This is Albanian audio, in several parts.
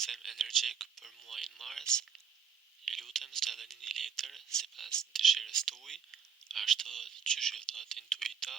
udhëzim energjik për muajin mars. Ju lutem zgjidhni një letër sipas dëshirës tuaj, ashtu siç ju thot intuita,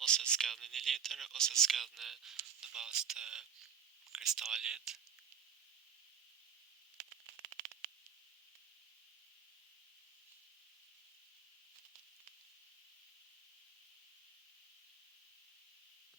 ose zgjidhni një letër ose zgjidhni në bazë të kristalit.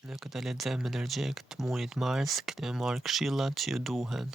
Në këtë lexim energjik të muajit mars, keni marrë këshillat që ju duhen.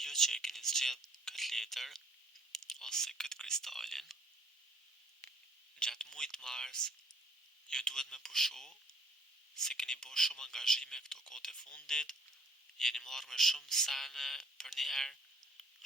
Ju që e keni zgjedh këtë letër ose këtë kristalin, gjatë muajit mars, ju duhet me pushu se keni bërë shumë angazhime këto kohët e fundit, jeni marrë me shumë sene për njëherë,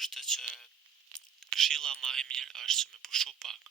kështu që këshilla më e mirë është që me pushu pak.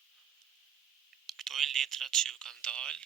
Këto janë letrat që ju kanë dalë,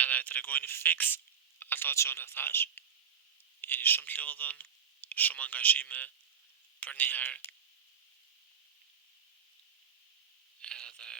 edhe tregojnë fiks ato që unë thash. Jeni shumë të lodhën, shumë angazhime për njëherë, edhe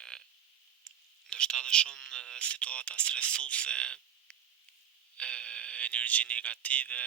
ndoshta edhe shumë situata stresuese, energji negative,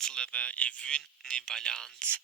cilëve i vyn një balancë,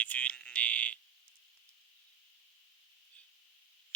i vyn një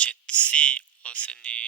qetësi ose një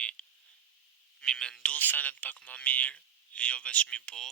mi mendu senet pak ma mirë e jo veç mi bo,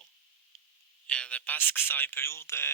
edhe pas kësaj periudhe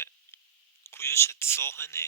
ku ju qetësoheni,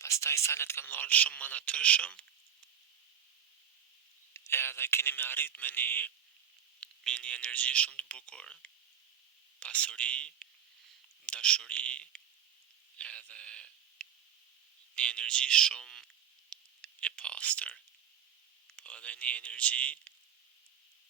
pastaj senet kanë marrë shumë ma natyrshëm, edhe keni me arrit me një energji shumë të bukur, pasuri, dashuri, edhe një energji shumë e pastër, po edhe një energji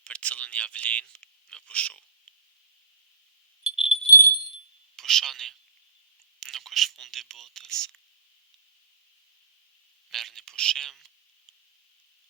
për cilën ja vlen me pushu. Pushoni, nuk është fundi i botës. Merrni pushim,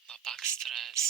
ma pak stres,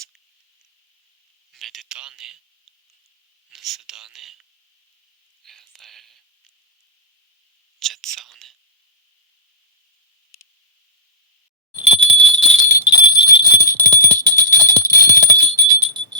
meditoni, nëse doni, edhe qetësoni.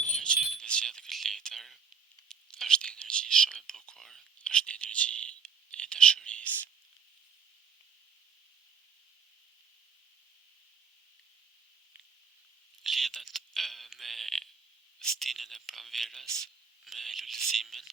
Ju që e keni zgjedhë këtë letër, është një energji shumë e bukur, është një energji e dashurisë. Lidhet me stinën e pranverës, me lulëzimin.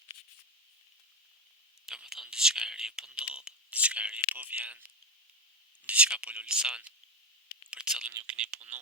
Do me thonë diçka e re po ndodh, diçka e re po vjen, diçka po lulëson, për cilën ju keni punu.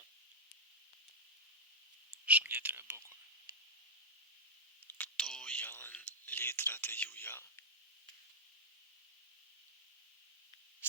Shumë letër e bukur. Këto janë letrat e juja.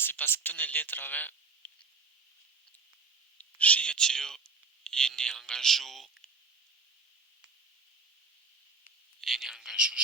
Sipas këtyne letrave, shihet që ju jeni angazhu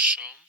shumë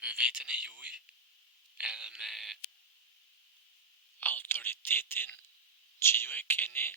me veten e juj, edhe me autoritetin që ju e keni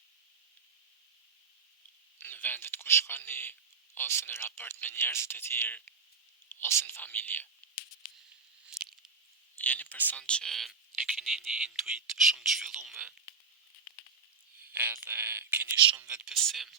në vendet ku shkoni, ose në raport me njerëzit e tjerë, ose në familje. Jeni person që e keni një intuit shumë të zhvillume, edhe keni shumë vetbesim,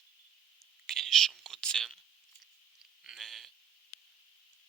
keni shumë guxim,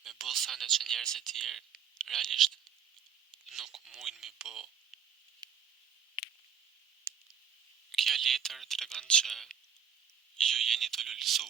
me bo sane që njerëzit e tjerë realisht nuk mujnë mi bo. Kjo letër tregon që ju jeni të lulësu,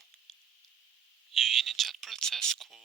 ju jeni në qatë proces ku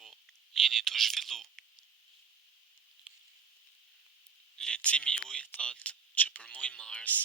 jeni të zhvillu. Leximi juj thot që për muaj mars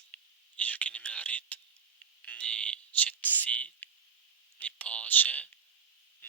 ju keni me arrit një qetësi, një paqe,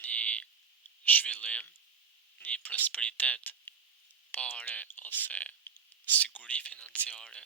një zhvillim, një prosperitet, pare ose siguri financiare.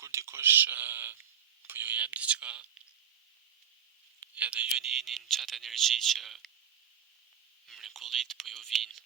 Kur dikush po ju jep diçka, edhe ju jeni në qatë energji që mrekullit po ju vinë,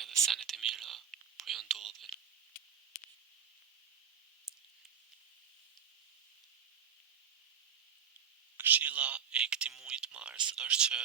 edhe senet e mira po ju ndodhin. Këshilla e këtij muajit mars është që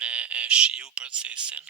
me e shiju procesin,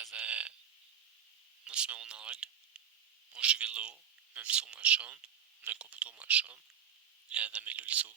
edhe mos me unal, mu zhvillu, me mësu ma shumë, me kuptu ma shumë, edhe me lulësu.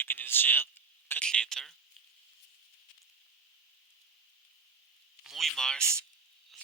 që e keni zgjedh këtë letër, muji Mars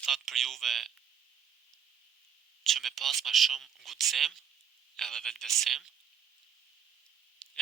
thot për juve që me pas ma shumë guxim edhe vetbesim,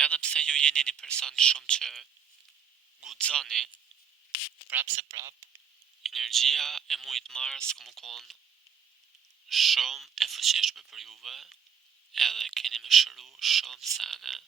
edhe pse ju jeni një person shumë që guxoni, prap se prap, energjia e mujit Mars ka më konë shumë e fuqishme për juve, edhe keni me shëru shumë sene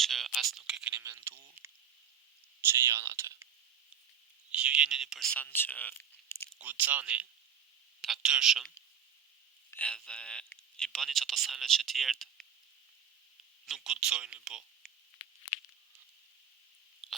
që as nuk e keni mendu që janë atë. Ju jeni një person që guxoni, natyrshëm, edhe i bani që ato sene që tjerët nuk guxojnë me bo.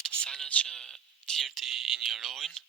Ato sene që tjerët i injorojnë,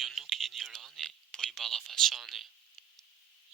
ju nuk i injoroni, po i ballafaqoni.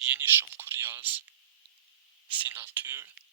Jeni shumë kurioz si natyrë,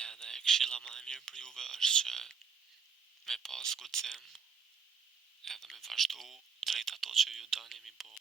edhe këshilla ma e mirë për juve është që me pas guxim edhe me vazhdu drejt ato që ju doni mi bo.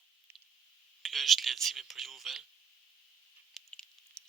Kjo është lehtësimi për juve,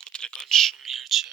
ku tregon shumë mirë që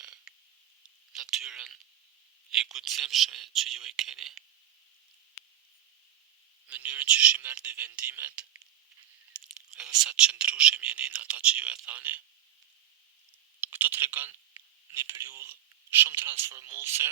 natyrën e guximshme që ju e keni, mënyrën që shi merrni vendimet, edhe sa të qëndrueshëm jeni në ato që ju e thani. Këto tregon një periudhë shumë transformuese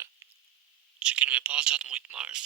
që keni me pas gjatë mujt Mars,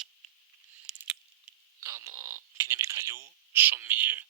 ama keni me kalu shumë mirë.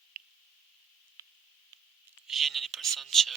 Jeni një person që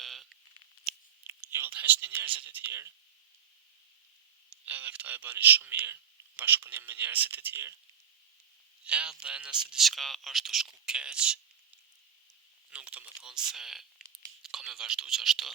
i udhëheqni njerëzit e tjerë, edhe këta e bani shumë mirë, bashkëpunim me njerëzit e tjerë, edhe nëse diçka është të shku keq, nuk do me thonë se ka me vazhdu që ashtu,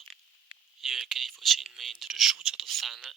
ju e keni fuqin me i ndryshu që të sene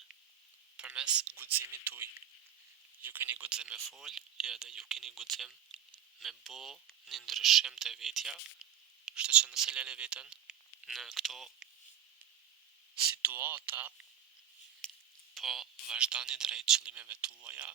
përmes guximit tuj. Ju keni guxim me fol, edhe ju keni guxim me bo një ndryshim të vetja, kështu që nëse leni veten në këto situata, po vazhdoni drejt qëllimeve tuaja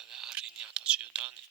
edhe arrini ato që ju dani.